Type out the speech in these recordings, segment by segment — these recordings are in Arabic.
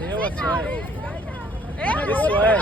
ايه هو السؤال؟ ايه السؤال؟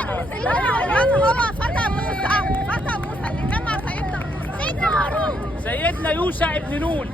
من هو فتى موسى؟ فتى موسى اللي كان مع سيدنا موسى. سيدنا هارون. سيدنا يوشع ابن نون.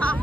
صح.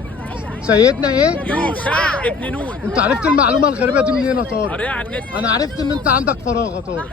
سيدنا ايه؟ يوشع ابن نون. انت عرفت المعلومه الغريبه دي منين يا طارق؟ قريها على النت. انا عرفت ان انت عندك فراغ يا طارق.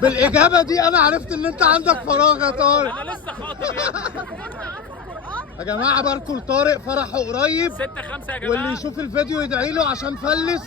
بالاجابه دي انا عرفت ان انت عندك فراغ يا طارق. انا لسه خاطب يعني. يا جماعه باركوا لطارق فرحه قريب. 6-5 يا جماعه. واللي يشوف الفيديو يدعي له عشان فلس.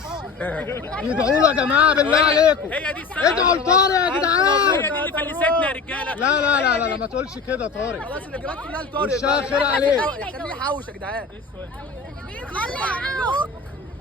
يدعوا له يا جماعه بالله عليكم. هي دي السنه. ادعوا لطارق يا هي جدعان. دي اللي فلستنا يا رجاله. لا لا لا لا ما تقولش كده يا طارق. خلاص الاجابات كلها لطارق. وشها خير عليك. خليه يحوش يا جدعان.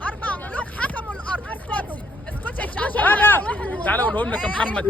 أربع ملوك حكموا الأرض. اسكتي اسكتي يا شاشة. انا تعالى قولهم لك يا محمد.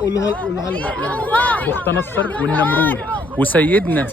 قولها لنا. بخت نصر والنمرود وسيدنا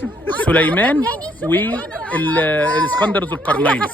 سليمان والاسكندر ذو القرنين.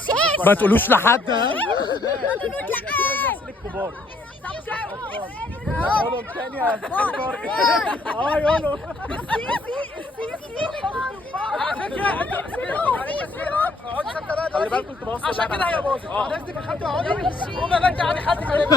ما تقولوش لحد ها. الكبار. يقولوا تاني يا طارق. يقولوا. خلي بالكم انتوا باصين عشان كده هي باظت. قصدك يا خالتي اقعدي وما بنت علي حد كمان.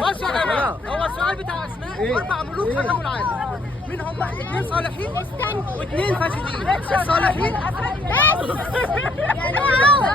بص يا جماعه هو السؤال بتاع اسماء 4 ملوك حكموا العالم. مين هم؟ 2 صالحين و2 فاسدين. الصالحين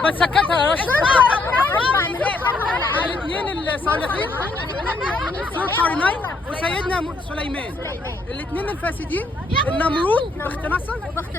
بس سكتها يا رشا. الاثنين الصالحين ذو القرنين وسيدنا سليمان. الاثنين الفاسدين النمرود بخت نصر وبخت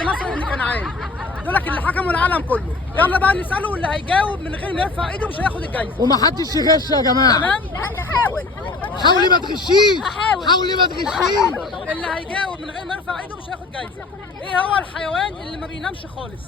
نصر ابن كنعان. دولك اللي حكموا العالم كله. يلا بقى نساله واللي هيجاوب من غير ما يرفع ايده مش هياخد الجايزه. ومحدش يغش يا جماعه. تمام؟ حاولي ما تغشيش. حاولي ما تغشيش. اللي هيجاوب من غير ما يرفع ايده مش هياخد جايزه. ايه هو الحيوان اللي ما بينامش خالص؟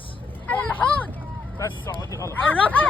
الحوت. بس اقعدي غلط. قربتش.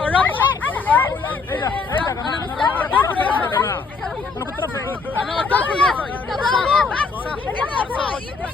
انا كنت رافع ايدي. انا قلت لكم يرفع ايده.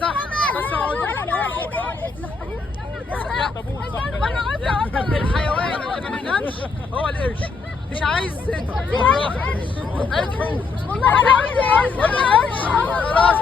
صح بس الحيوان اللي ما بينامش هو القرش. مش عايز بالراحه. قالت حوت. خلاص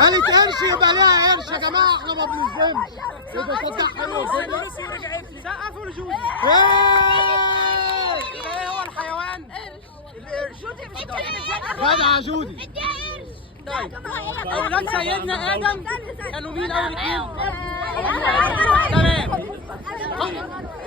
قالت قرش يبقى ليها قرش يا جماعه. احنا ما بنظلمش. يبقى صدق حلو. سقفوا لجوزي. ايه هو الحيوان؟ القرش. جدع جودي. طيب اولاد سيدنا ادم كانوا مين اول اثنين؟ تمام.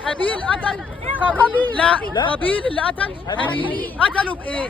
هابيل قتل قابيل. لا قابيل اللي قتل هابيل. قتلوا بايه؟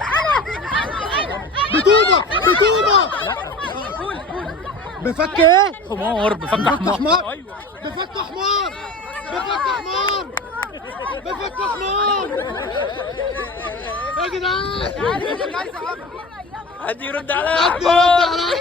بطوبه. قول. بفك ايه؟ حمار. بفك حمار. حمار. ايوه. بفك حمار. يا جدعان. حد يرد عليا. حد يرد عليا.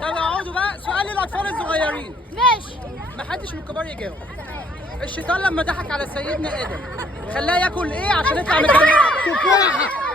طب اقعدوا بقى. سؤال للاطفال الصغيرين. ماشي. ما حدش من الكبار يجاوب. الشيطان لما ضحك على سيدنا ادم خلاه ياكل ايه عشان يطلع من الجنه؟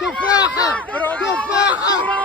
تفاحه. برافو يا محمد.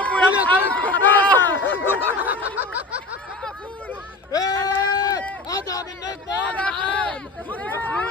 ايه ادعم النجم يا جدعان.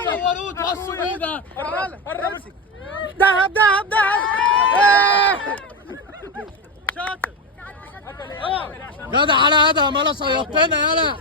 صوروه توصوا بينا. قرب. دهب. شاطر. جدع على ادهم. يلا صيدتنا يلا.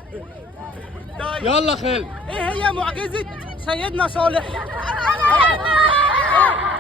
يلا خالد. ايه هي معجزة سيدنا صالح؟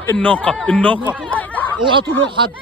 الناقه. اوعوا تقولوا لحد.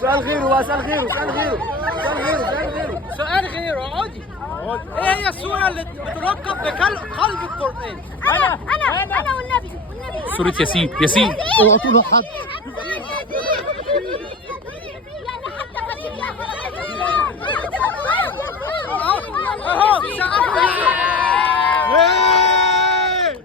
سؤال غيره. سؤال غيره. اقعدي. ايه هي السورة اللي بتلقب بقلب القرآن؟ أنا والنبي. سورة ياسين. اوعوا تقولوا لحد. اهو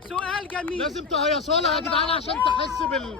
سؤال جميل. لازم تهيصوا لها يا جدعان عشان تحس سؤال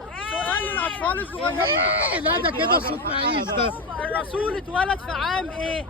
للاطفال الصغيرين. لا ده كده صوت معيز ده. الرسول اتولد في عام ايه؟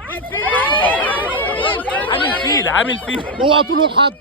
عامل فيل. اوعوا تقولوا لحد.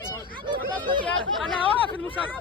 انا هوقف المسابقة.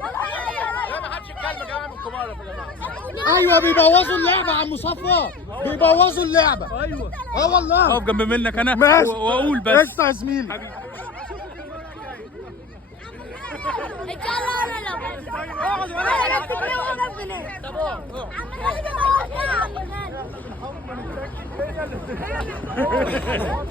ما حدش يتكلم يا جماعه من الكبار يا جماعه. ايوه بيبوظوا اللعبه يا عم صفوه. بيبوظوا اللعبه. ايوه. والله. اقف جنب منك انا ماشي. واقول بس. يا زميلي.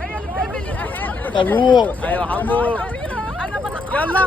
هي اللي بتعمل الاهالي. طب روح. ايوه حمو. انا بتقطع. يلا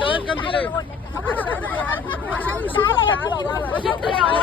سؤال كام بلاد؟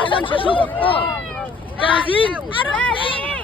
انا مش هشوفك. جاهزين؟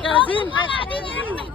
جاهزين؟ محتلين المكان.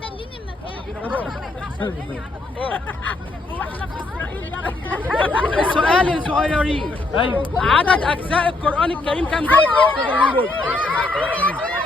السؤال للصغيرين. ايوه عدد اجزاء القران الكريم كام جزء؟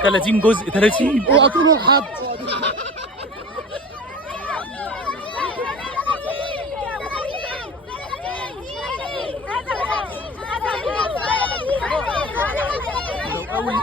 30 جزء 30. اوعى تقولوا لحد.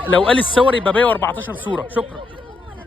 لو قال السور يبقى 114 سورة. شكرا.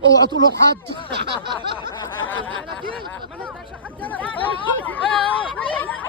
اوعى تقولوا لحد.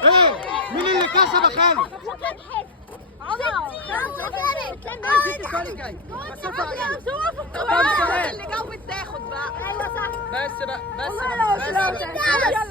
ايه مين اللي كسب يا خالد؟ السؤال الجاي اللي جاوبت تاخد بقى. بس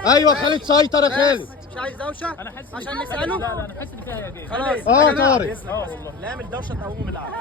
ايوه خالد سيطر يا خالد. مش عايز دوشه عشان نساله. انا حاسس ان فيها هديه. خلاص طارق. والله لا اعمل دوشه تقوم العب.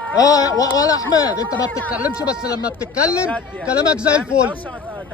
ولا احمد انت ما بتتكلمش، بس لما بتتكلم كلامك زي الفل.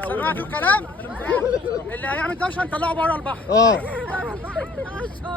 سمعتوا الكلام؟ اللي هيعمل دوشه نطلعه بره البحر.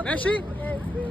ماشي؟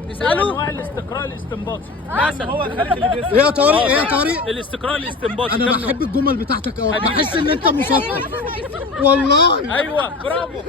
نساله. انواع الاستقراء الاستنباطي مثلا. هو خالد اللي بيسال. ايه يا طارق؟ ايه يا طارق؟ الاستقراء الاستنباطي. انا بحب الجمل بتاعتك قوي، بحس ان انت مثقف والله. ايوه برافو.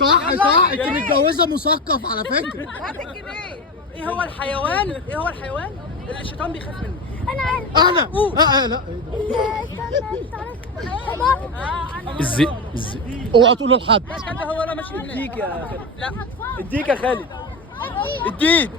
صح انت متجوزه مثقف على فكره. هات الجنيه. ايه هو الحيوان اللي الشيطان بيخاف منه؟ انا لا الذئب. اوعى تقولوا لحد. كده هو لا ماشي هناك. اديك يا خالد. لا اديك يا خالد. اديك.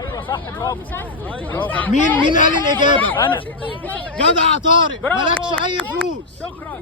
ايوه صح برافو. مين قال الاجابه؟ انا. جدع يا طارق، برافو. مالكش اي فلوس. شكرا.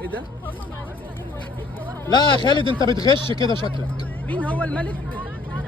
ايه ده؟ لا يا خالد انت بتغش كده شكلك. مين هو الملك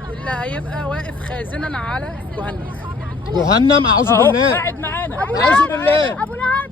اللي هيبقى واقف خازنا على جهنم؟ جهنم؟ اعوذ اهو بالله. قاعد معانا. اعوذ بالله. ابو لهب.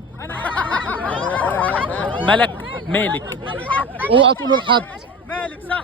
ملك مالك. اوعى تقولوا لحد. مالك صح.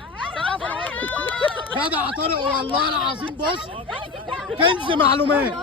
جدع يا طارق والله العظيم. بص كنز معلومات.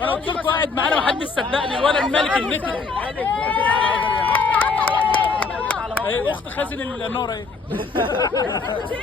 انا قلت لكم قاعد معانا محدش صدقني ولا الملك النتن. ايه اخت خازن النار ايه.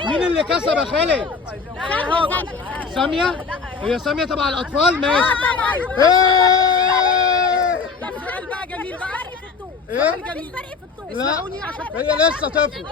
مين اللي كسب يا خالد؟ سامية؟ هي سامية تبع الأطفال؟ ماشي. إيه؟ سؤال بقى جميل بقى. إيه؟ جميل. لا اسمعوني عشان هي لسه طفل.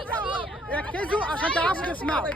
ركزوا عشان تعرفوا تسمعوا.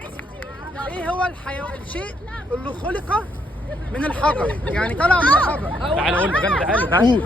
ايه هو الشيء اللي خلق من الحجر؟ يعني طلع من الحجر. تعالى اقول لك انا. تعالى.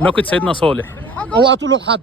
ناقة سيدنا صالح. اوعى تقولوا لحد.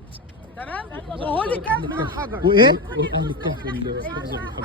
تمام؟ وهلك من الحجر. وإيه؟ واهل الكهف اللي حفظوا الحجر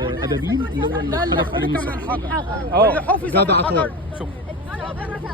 والادابين اللي هو ده اللي حدث خلق عليه من موسى. الحجر. واللي حفظ جدع من الحجر. طارق.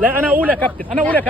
لا انا اقول يا كابتن. انا اقول يا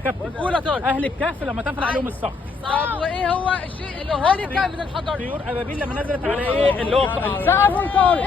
كابتن. قول يا طارق. اهل الكهف لما تفل عليهم الصخر. طب وايه هو الشيء اللي هلك من الحجر؟ طيور ابابيل لما نزلت على ايه اللي هو سقف طارق.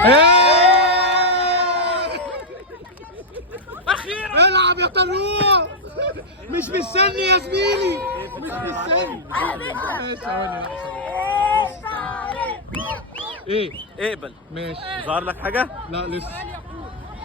أخيرا العب يا طروق. مش مستني يا زميلي. مش مستني. ايه؟ اقبل. ماشي. ظهر لك حاجه؟ لا لسه.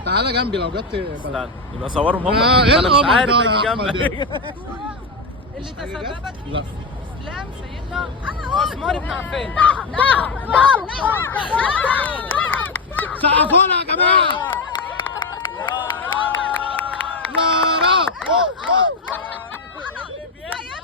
تعالى جنبي لو جت. استنى يبقى صورهم هم. ايه انا مش القمر عارف ده يا اجي أحمد؟ جنبك. اللي تسببت في لا. اسلام سيدنا عثمان بن عفان. سقفونا يا جماعة. لا رب.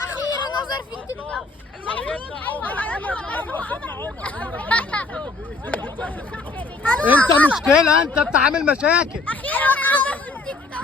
اخيرا نظر في التيك توك. انت مشكلة، انت بتعمل مشاكل. اخيرا نظر في التيك توك.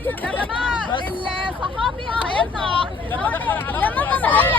يا جماعه الصحابي هيطلع. يا ماما ما هي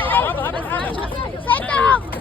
سيدنا عمر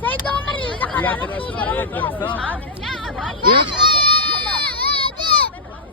سيدنا عمر اللي دخل على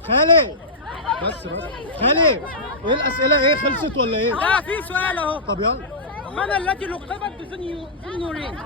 خالد بس خالد ايه الأسئلة؟ ايه خلصت ولا ايه؟ لا في سؤال اهو. طب يلا. من التي لقبت بذو النورين؟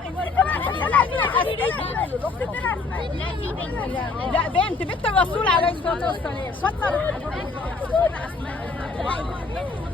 لا بنت الرسول عليه الصلاه والسلام.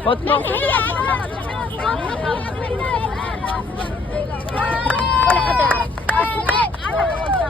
فاطمه.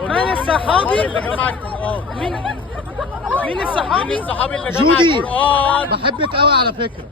من الصحابي؟ مين الصحابي؟ اللي جمع جودي القرآن. بحبك قوي على فكره،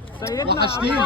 وحشتيني.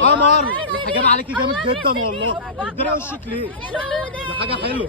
قمر الحجاب عليكي جامد جدا والله. تقدري وشك ليه؟ دي حاجه حلوه.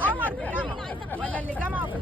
قمر ولا اللي جمعوا في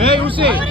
ايه يوسف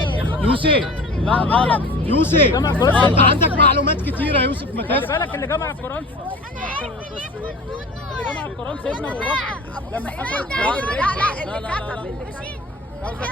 يوسف لا غلط. يوسف جمع فرنسا. انت عندك معلومات كتيره يا يوسف، ما خلي تسأل. بالك اللي جمع في فرنسا. بس اللي جمع في فرنسا سيدنا ابو بكر لما حصل لا اللي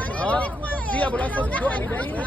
كتب في ابو الاسود الدؤلي باين.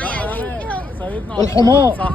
سيدنا الحمار. صح.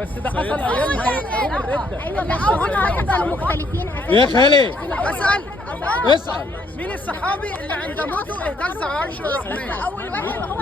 بس ده حصل ايام حروب الرده. ايوه بس هم كانوا مختلفين يا خالد اسأل. اسال. مين الصحابي اللي عند موته اهتز عرش الرحمن؟ اول واحد هو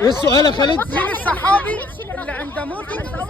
ايه السؤال يا خالد؟ مين الصحابي اللي عند موته اهتز؟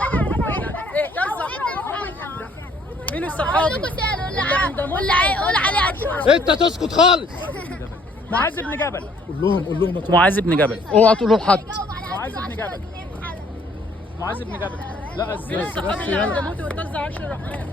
مين الصحابي اللي عند موته؟ قول عليه انت تسكت خالص. معاذ بن جبل. قول لهم معاذ بن جبل. اوعى تقولوا لحد. معاذ بن جبل. معاذ بن جبل. لا ازاي؟ الصحابي اللي عند موته اهتز عرش الرحمن.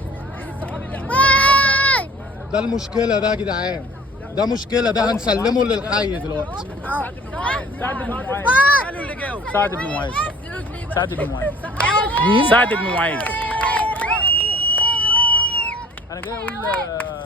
ده المشكله ده يا جدعان، ده مشكله، ده هنسلمه للحي دلوقتي. سعد بن معاذ. قالوا اللي جاوب. سعد بن معاذ. سعد بن معاذ. سعد بن معاذ. انا جاي اقول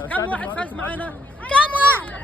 كم واحد فاز معانا؟ كم واحد؟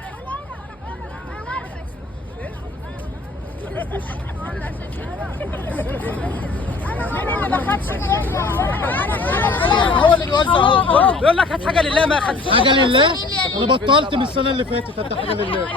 هو اللي بيوزع. بيقول لك هات حاجه لله ما خدتش. حاجه لله. انا بطلت من السنه اللي فاتت ادي حاجه لله.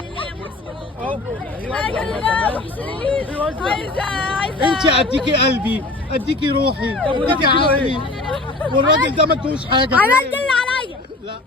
انت اديكي قلبي، اديكي روحي، اديكي عقلي، والراجل ده ما ادوش حاجه. عملت اللي عليا. لا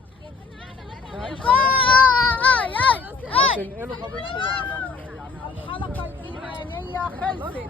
الحلقه الايمانيه خلصت.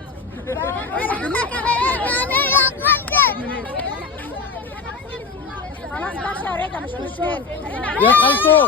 خلاص ماشي يا رضا مش مشكله. يا خالته،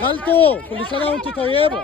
خالته كل سنه وانت طيبه.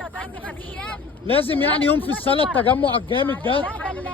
لازم يعني يوم في السنه التجمع الجامد ده،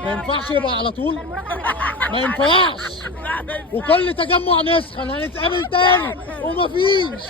ما ينفعش يبقى على طول، ما ينفعش. وكل تجمع نسخن هنتقابل تاني ومفيش.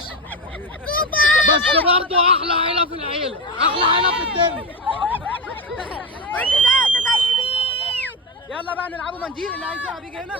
بس برضه احلى عيله في العيله، احلى عيله في الدنيا. يلا بقى نلعبوا منديل، اللي عايز يلعب يجي هنا.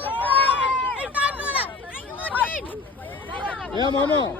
يا ماما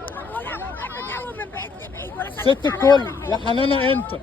ست الكل يا حنانه انت.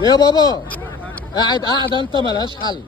يا بابا قاعده انت ملهاش حل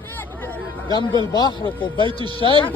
جنب البحر وكوبايه الشاي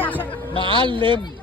معلم.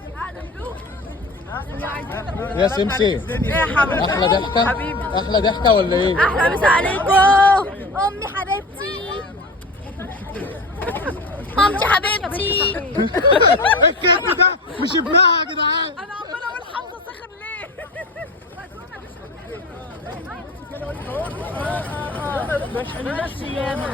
يا سمسم احلى ضحكه، احلى ضحكه ولا ايه؟ احلى مسا عليكم. امي حبيبتي، مامتي حبيبتي. الكذب ده مش ابنها يا جدعان. انا عماله اقول حمزه صخر ليه؟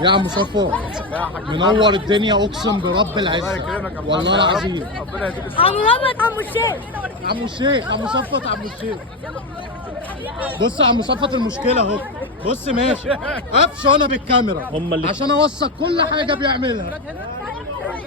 يا عم صفوت منور الدنيا اقسم برب العزه والله العظيم. عم رمض عم الشيخ. عمو الشيخ، عمو صفوت، عمو الشيخ. بص يا عم صفوت المشكله اهو. بص ماشي قفش انا بالكاميرا هم اللي عشان اوثق كل حاجه بيعملها.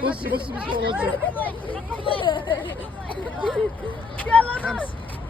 بص مش هوزع.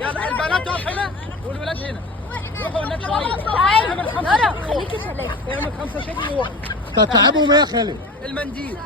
يلا البنات تقف هنا والولاد هنا. روحوا هناك شويه. تعالى خليكي ثلاثة. اعمل 5 شكل وواحد. تتعبهم ايه يا خالد؟ المنديل.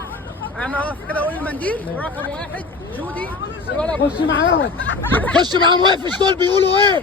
انا هقف كده اقول المنديل. رقم 1 جودي الولد. خش معاهم، خش معاهم. وقفش دول بيقولوا ايه؟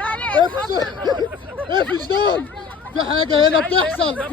وقفش دول. في حاجة هنا بتحصل،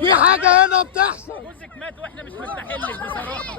في حاجة هنا بتحصل. جوزك مات واحنا مش مستحلك بصراحه.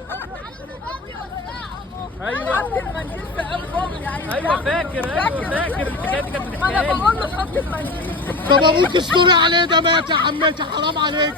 ايوه فاكر الحكايه دي كانت بتحكيها لي. بقول له حط المنديل. طب ابوك استوري عليه ده مات يا عمتي، حرام عليك.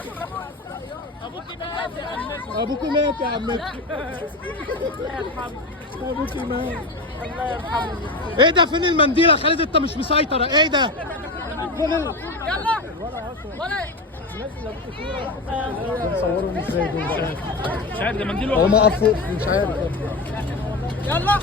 ابوكي مات يا عمتي. ابوكي مات. الله يرحمه. ايه ده؟ فين المنديل يا خالد؟ انت مش مسيطر. ايه ده؟ بيصورهم ازاي دول؟ مش عارف ده منديل هم قفوا مش عارف. يلا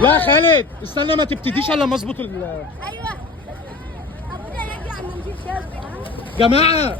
لا خالد استنى ما تبتديش الا لما اظبط ايوه ابويا يجي على المنديل شاف. جماعه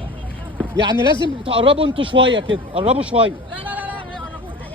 يعني لازم تقربوا انتوا شويه كده، قربوا شويه.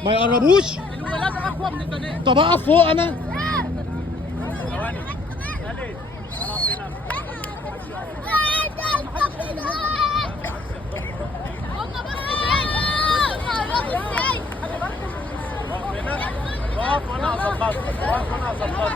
ما يقربوش. الولاد اقوى من البنات. طب اقف فوق انا.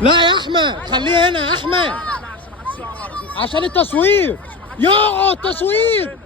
لا يا احمد خليه هنا يا احمد عشان التصوير. يقعد تصوير.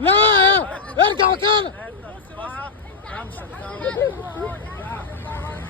لا يا ارجع مكانك.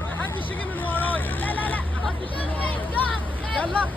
محدش يجي من ورايا. يلا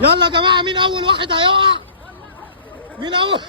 يلا يا جماعه مين اول واحد هيقع؟ مين اول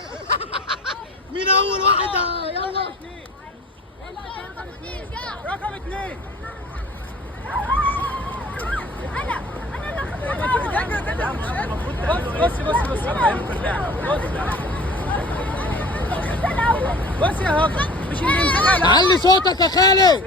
مين اول واحد يلا رقم 2. بص بص يا هاجر مش اللي يمسكها. لا علي صوتك يا خالد.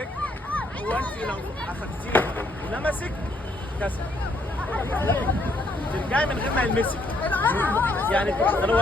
هو انت لو اخدتيه ولمسك كسر ترجعي من غير ما يلمسك. يعني لو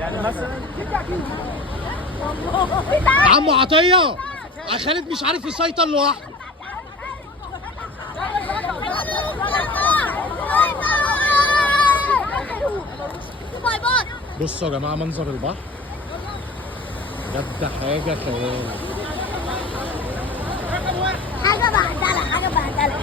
يعني مثلا عمو عطيه خالد مش عارف يسيطر لوحده. بصوا يا جماعه منظر البحر بجد حاجه خيال. حاجه بهدله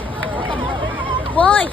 باي.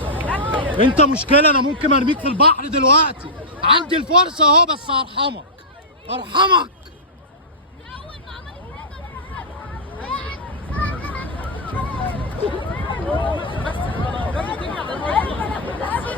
انت مشكله انا ممكن ارميك في البحر دلوقتي. عندي الفرصه اهو بس هرحمك.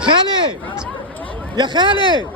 خالد يا خالد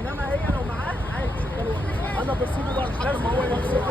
انما هي لو معاك عادي انا بسيبه بقى لحد ما هو يمسك.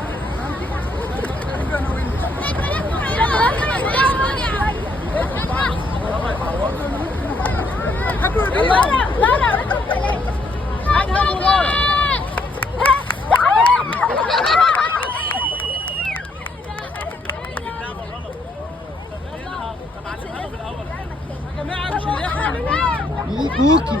ايه كوكي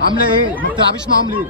عامله ايه؟ ما بتلعبيش معاهم ليه؟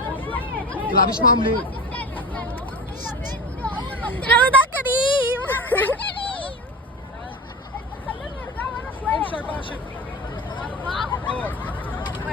ده كريم.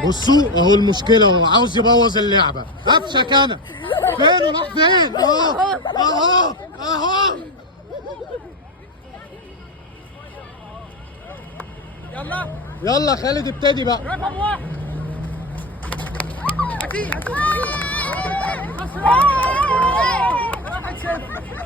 بصوا اهو المشكله اهو عاوز يبوظ اللعبه. قفشك انا فين وراح فين؟ اهو يلا خالد ابتدي بقى. رقم 1.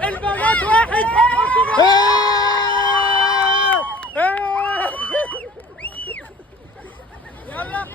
البنات 1. يلا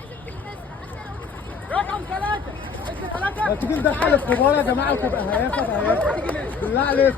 رقم 3. ما تيجي ندخل الكبار يا جماعه وتبقى هيافه بالله عليك.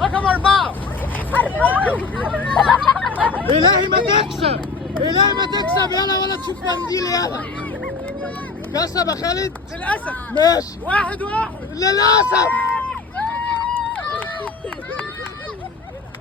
رقم 4. الهي ما تكسب يلا ولا تشوف منديل يلا. كسب يا خالد للأسف. ماشي 1-1. للاسف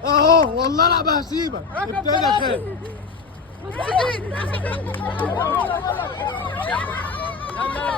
اهو والله لا هسيبك. ابتدى يا خالد.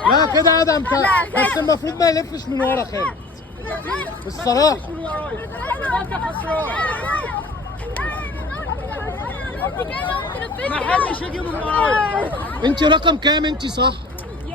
لا كده ادم بس المفروض ما يلفش من ورا خالد الصراحه. ما حدش يجي من ورايا. انت رقم كام؟ انت صح.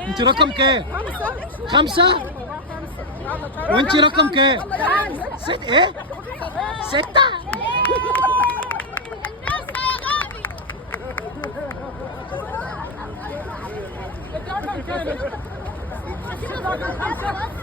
انت رقم كام؟ 5. وانت رقم كام؟ 6. ايه؟ 6.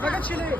ما جاتش ليه؟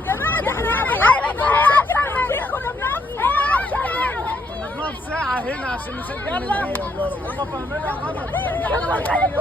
نقعد ساعة هنا عشان نسجل المنديل. هم فاهمينها غلط.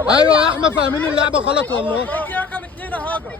ايوه يا احمد فاهمين اللعبه غلط والله. رقم 2 يا هاجر.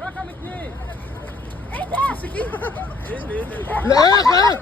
رقم 2. ايه ده؟ لا يا اخي،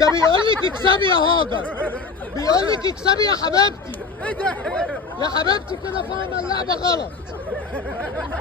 ده بيقول لك اكسبي يا هاجر، بيقول لك اكسبي يا حبيبتي. ايه ده؟ يا حبيبتي كده فاهمه اللعبه غلط،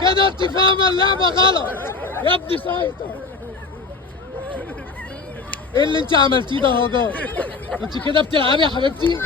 كده انت فاهمه اللعبه غلط يا ابني سيطر. ايه اللي انت عملتيه ده يا هاجر؟ انت كده بتلعبي يا حبيبتي؟ يا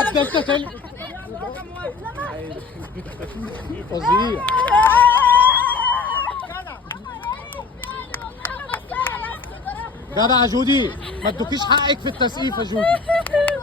ابني انت تاني فظيع. جدع يا جودي، ما ادوكيش حقك في التسقيف يا جودي.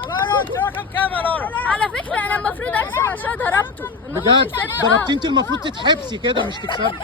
لارا انت رقم كام يا لارا؟ على فكرة أنا المفروض أكسب عشان ضربته. بجد ضربتي انت، المفروض تتحبسي كده مش تكسبي.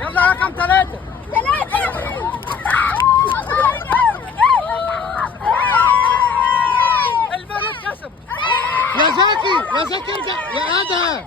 يلا رقم 3. البنات كسبوا. يا زكي يا زكي ارجع يا ادهم،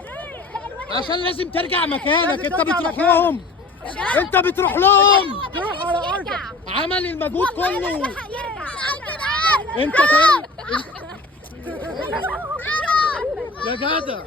عشان لازم ترجع مكانك. انت بتروح لهم، انت بتروح لهم. تروح على ارضك. عمل المجهود كله انت تاني يا جدع.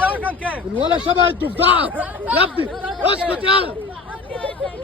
ده رقم كام؟ الولا شبه الضفدعه يا ابني، اسكت يلا.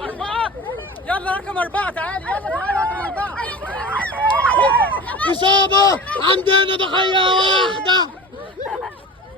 4. يلا رقم 4 تعالي. يلا تعالي رقم 4. اصابه، عندنا ضحيه واحده.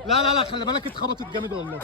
لا لا لا خلي بالك اتخبطت جامد والله.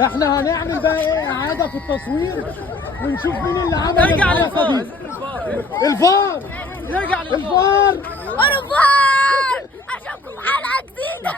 احنا هنعمل بقى ايه اعاده في التصوير ونشوف مين اللي عمل ارجع الحركه للفار. دي. الفار يرجع الفار أوروبار أشوفكم حلقة جديدة.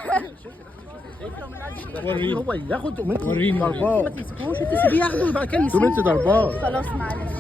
وريني هو ياخد وريني ضربات. ما تمسكوش، انت سيبيه ياخده وبعد كده انتوا بنت ضربات. خلاص معلش.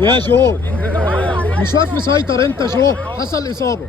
يا جو مش واقف مسيطر انت. جو حصل اصابه.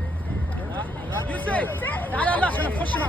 يوسف تعالى يلا عشان نخش مع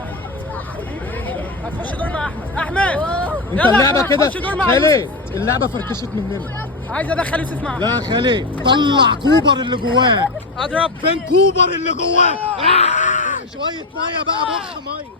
هتخش دور مع احمد. انت يلا اللعبه احنا كده هنخش دور مع خالد، اللعبه فركشت مننا. عايز ادخل يوسف معاك. لا خالد طلع كوبر اللي جواه. اضرب. فين كوبر اللي جواه؟ شويه ميه بقى، بخ ميه.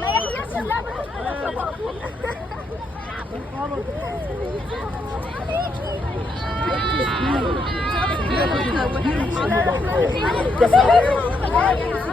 ما يخلصش اللعبة.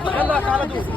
يلا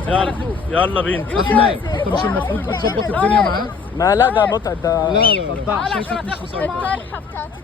تعالى دور. يلا بينا. احمد انت مش المفروض بتظبط الدنيا معاه؟ ما لا ده متعب ده. لا لا لا شايفك مش مسيطر. الطرحة بتاعتي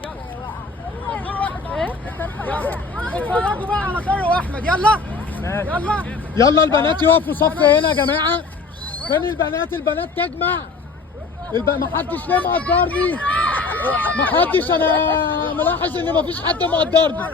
اتفرجوا بقى على دور واحمد. يلا يلا يلا البنات يقفوا صف هنا يا جماعه. فين البنات؟ البنات تجمع. محدش ليه مقدرني؟ محدش. انا ملاحظ ان مفيش حد مقدرني.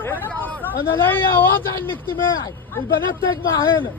انا ليا وضع الاجتماعي. البنات تجمع هنا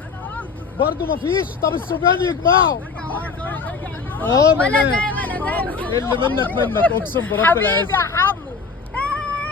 برضو مفيش. طب الصبيان يجمعوا اهو. منال اللي منك اقسم برب العز. حبيبي يا حمو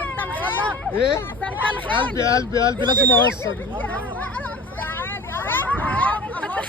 انت مخلص. ايه انت مخلص. قلبي لازم اوصل.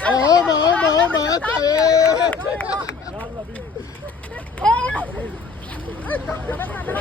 اهو ما انت ايه.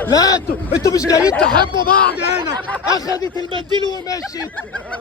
لا انتوا مش جايين تحبوا بعض هنا. اخدت المنديل ومشيت.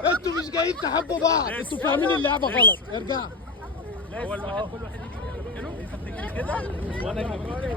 انتوا مش جايين تحبوا بعض، انتوا فاهمين اللعبه غلط. ارجع. هو الواحد كل واحد يجي على مكانه. انت بتجري كده وانا اجري.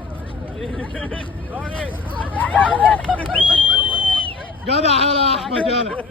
جدع يلا احمد يلا.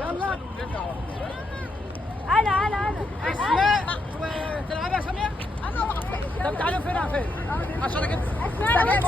يلا أنا اسماء تلعبي يا ساميه. طب تعالوا فين يا فين عشان اجيب أنا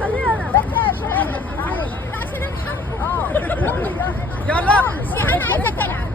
خليني أنا. عشان نحرك. يلا أنا عايزة تلعب.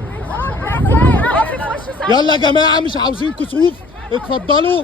يلا يا جماعه مش عاوزين كسوف. اتفضلوا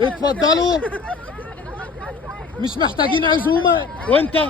اتفضلوا، مش محتاجين عزومه. وانت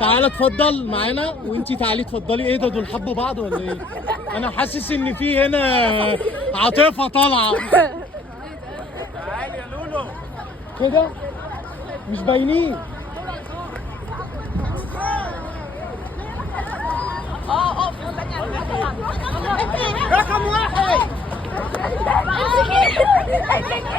تعالى اتفضل معانا، وانتي تعالي اتفضلي. ايه ده دول حبوا بعض ولا ايه؟ انا حاسس ان في هنا عاطفه طالعه. تعالي يا لولو. كده مش باينين. رقم 1.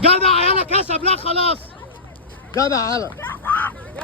جدع يلا كسب. لا خلاص جدع يلا.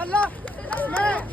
يلا اسماء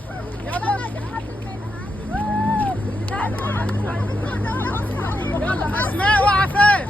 يلا اسماء وعفاف.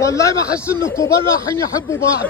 والله بحس ان الكبار رايحين يحبوا بعض،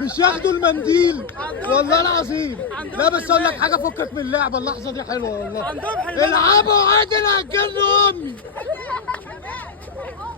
مش ياخدوا المنديل والله العظيم. لا بس اقول لك حاجه، فكك من اللعبه، اللحظه دي حلوه والله. عندهم حلوة. العبوا عادل هتجنوا امي.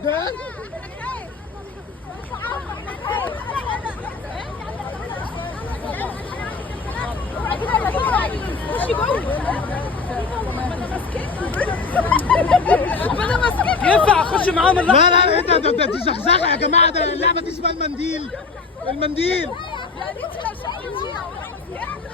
ده ينفع اخش معاهم اللحظه؟ لا لا، ايه ده دي زغزغه يا جماعه، ده اللعبه دي اسمها المنديل. المنديل.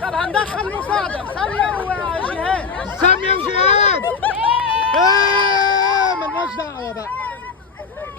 طب هندخل مساعده ساميه وجهاد. ساميه وجهاد. ايه مالناش دعوه بقى.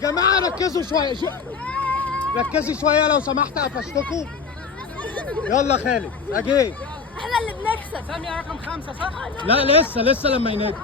جماعه ركزوا شويه، ركزي شويه لو سمحت، قفشتكم. يلا خالد اجي. احنا اللي بنكسب. ساميه رقم 5 صح؟ لا لسه لما ينادي.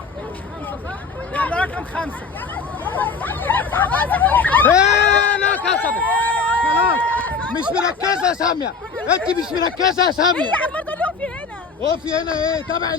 يلا رقم 5. ايه لا كسبت خلاص. مش مركزه يا ساميه، انت مش مركزه يا ساميه. اقفي هنا ايه؟ تابع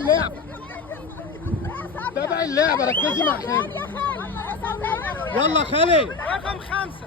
اللعبه، ركزي مع خالد. يلا خالد. رقم 5.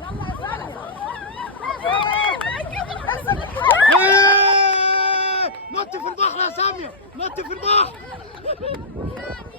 نط في البحر يا ساميه، نط في البحر.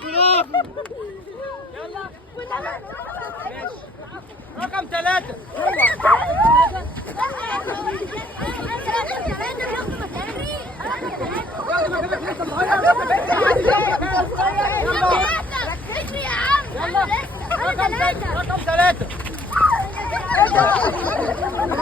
برافو. يلا رقم 3. رقم 3.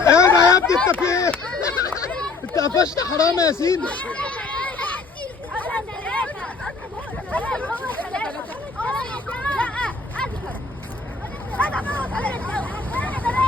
ايه ده يا ابني، انت في ايه؟ انت قفشت حرام يا ياسين.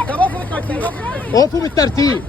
طب وقفوا بالترتيب. وقفوا بالترتيب.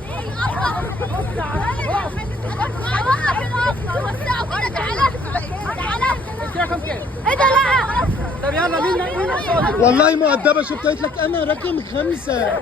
انت رقم كام؟ ايه ده؟ لا طب يلا مين قصادك؟ والله مؤدبه، شفت قلت لك انا رقم 5.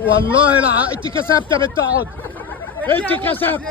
والله لا، انت كسبت يا بنت، اقعد. انت كسبت.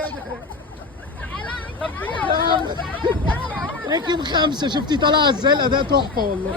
رقم 5، شفتي طالعه ازاي؟ الاداء تحفه والله.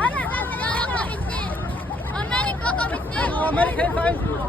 انا رقم 2. ومالك رقم 2. هو مالك هينفع ينزل؟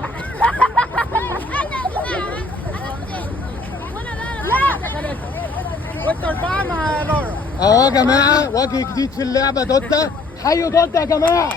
وانت 4 مع لارا. اهو يا جماعه وجه جديد في اللعبه، دوده. حيوا دوده يا جماعه.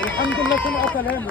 الحمد لله سمعوا كلامي.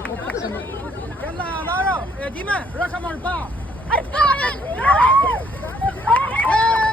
يلا يا لارا يا ديما رقم 4. 4.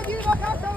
ديما كسبت.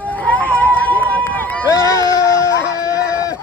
إيه!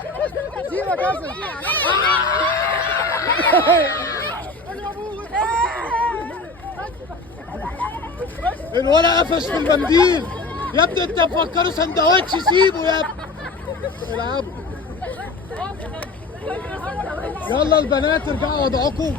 ديما كسبت. الولا قفش في المنديل يا ابني. انت مفكره سندوتش؟ سيبه يا ابني، العبوا. يلا البنات ارجعوا وضعكم.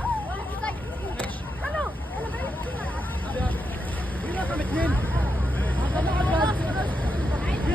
رقم 2.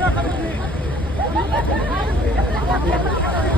رقم 2.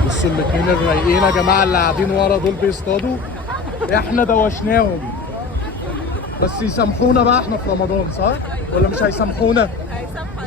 بصوا الاثنين الرايقين يا جماعه اللي قاعدين ورا دول بيصطادوا، احنا دوشناهم. بس يسامحونا بقى، احنا في رمضان صح؟ ولا مش هيسامحونا؟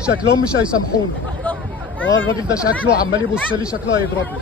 شكلهم مش هيسامحونا. الراجل ده شكله عمال يبص لي، شكله هيضربني.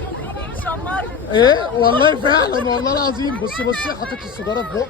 ايه والله فعلا والله العظيم. بصي حاطط السيجاره في بقه.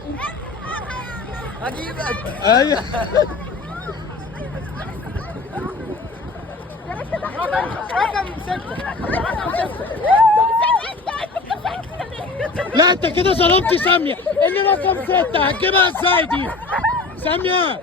هجيبك. ايوه. رقم 6. لا انت كده ظلمت ساميه، اللي رقم 6 هتجيبها ازاي دي؟ ساميه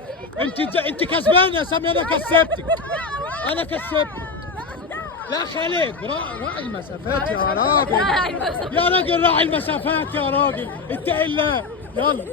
انت كسبانه يا ساميه، انا كسبتك. لا خالد، راعي المسافات يا راجل. يا راجل راعي المسافات يا راجل، اتق الله. يلا.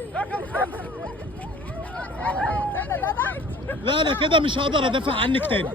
لا انا كده مش هقدر ادافع عنك تاني.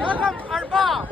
رقم 4.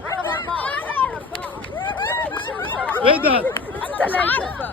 ايه ده؟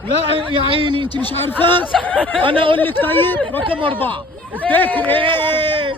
لا يا عيني انت مش عارفه. انا اقول لك طيب، رقم 4 افتكر. ايه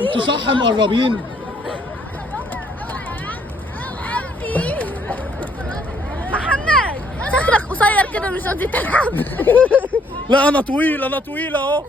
انتوا صح مقربين. قصير كده مش راضي تلعب. لا انا طويل، انا طويل اهو.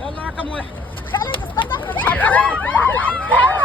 يلا رقم واحد.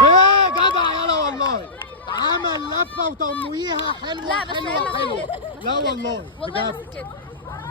ايه جدع يلا والله، عمل لفه وتمويها حلوه. لا، بس هي حلوه ما حلوه. كده. لا والله والله بجد. بس كده.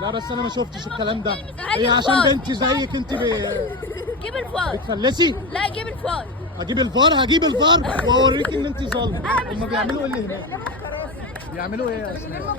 لا بس انا ما شفتش الكلام ده. عادي هي عشان خالص. بنتي زيك انت جيب الفار. بتفلسي. لا جيب الفار. هجيب الفار، هجيب الفار واوريك ان انت ظالمه. هم بيعملوا ايه اللي هناك؟ بيعملوا ايه يا اسماء؟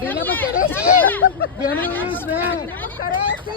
بيلعبوا كراسي. بيعملوا ايه يا اسماء؟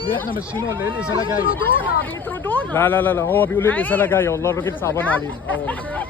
ليه احنا ماشيين ولا ايه؟ الازاله جايه. بيطردونا. لا لا لا لا، هو بيقول الازاله جايه والله، الراجل صعبان علينا. اه والله.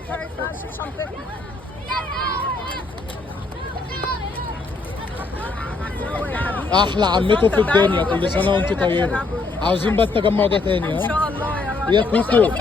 احلى عمته في الدنيا، كل سنه وانت طيبه. عاوزين بقى التجمع ده تاني. ها الله يا رب. يا كوكو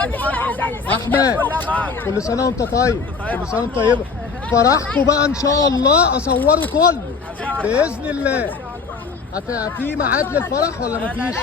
احمد، كل سنه وانت طيب، كل سنه وانت طيبه. فرحكم بقى ان شاء الله اصوره كله باذن الله. في ميعاد للفرح ولا مفيش؟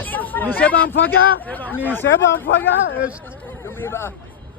نسيبها مفاجاه، نسيبها مفاجاه. قشطه. يوم ايه بقى؟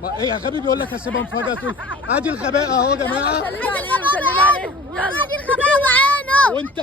ما ايه يا غبي بيقول لك هسيبها مفاجاه، تقول ادي الغباء اهو يا جماعه. سلمي عليه. يلا. دي الغباء معانا. وانت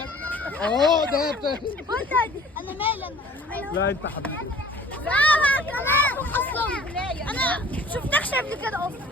اهو ده انا مالي انا. لا انت حبيبي. لا كمان اصلا انا شفتكش قبل كده اصلا.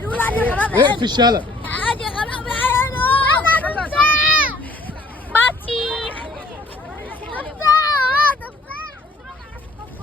بيقول علي غباء ايه في الشلل. عادي غباء بعينه. بطيخ.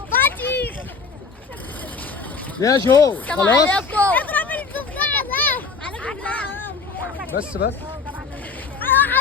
بطيخ. يا جو خلاص اضرب التفاح ده. عليكم بس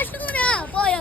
عشونا بايا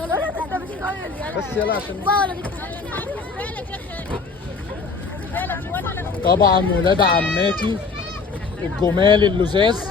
بس يلا عشان بايا. طبعا ولاد عماتي الجمال اللزاز،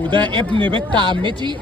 وده ابن بنت عمتي.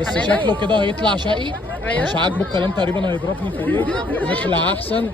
بس شكله كده هيطلع شقي. مش عاجبه الكلام تقريبا، هيضربني في ايه. نخلع احسن.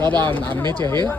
طبعا عمتي اهي،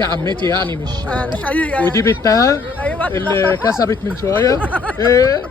عمتي يعني مش حقيقة. ودي بنتها اللي كسبت من شويه. ايه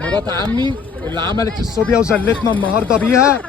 مرات عمي اللي عملت الصوبيا وزلتنا النهارده بيها.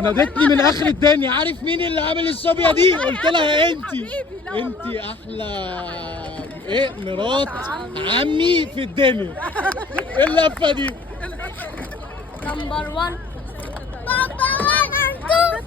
نادتني من اخر الدنيا، عارف مين اللي عامل الصوبيا دي؟ قلت لها انتي احلى ايه مرات عمي في الدنيا. ايه اللفه دي؟ نمبر 1 بابا 1 2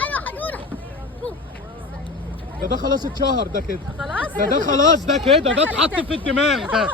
ايوه حدونا. ده خلاص اتشهر ده كده. ده خلاص ده كده، ده اتحط في الدماغ ده.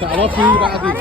تعرفي بقى دي